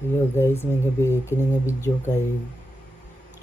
Yo guys, may gabi kini nga video kay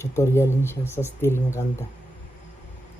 tutorial din siya sa steel ng kanta.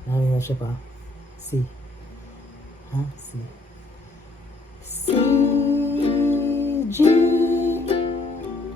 Namin na siya pa. C. Ha? C. C, G,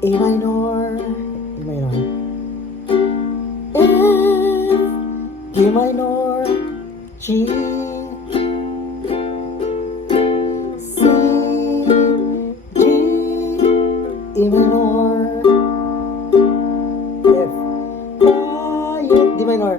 A minor, A minor, F, D minor, G, C, G, A minor, F, quiet, D minor,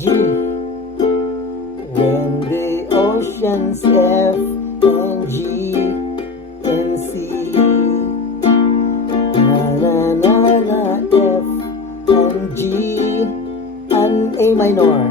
G. When the oceans F and G and C, na na na na F and G and A minor.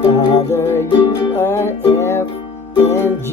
Father, you are F and G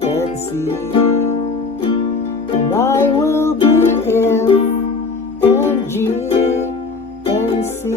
and C, and I will be F and G and C.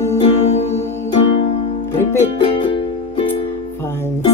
Repeat. Find C,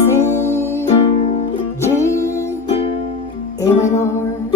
G, A minor,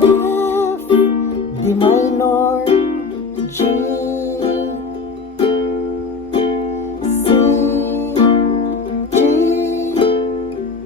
F, D minor, G, C, G,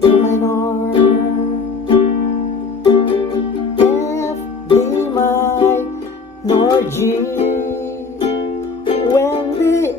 A minor, F, D minor, G. When the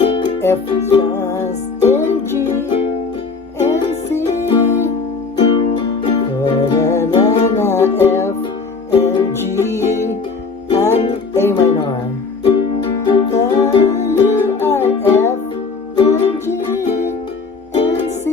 F starts in G and C, na na na F and G and A minor. You are F and G and C.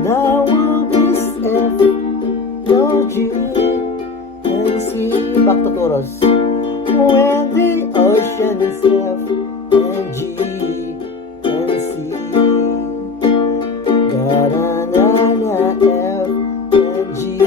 Now will be F, no G and C. Back to chorus. When the ocean is F and G and C, da na na na F and G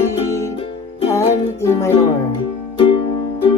and A minor.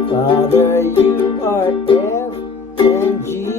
Father, you are F and G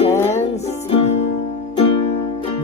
and C.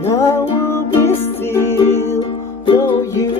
Now will be still, though you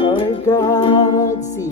are God. C.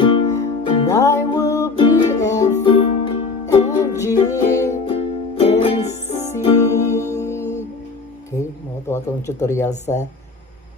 And I will be F and G and C. Okay, mga ito atong tutorial sa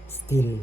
steel.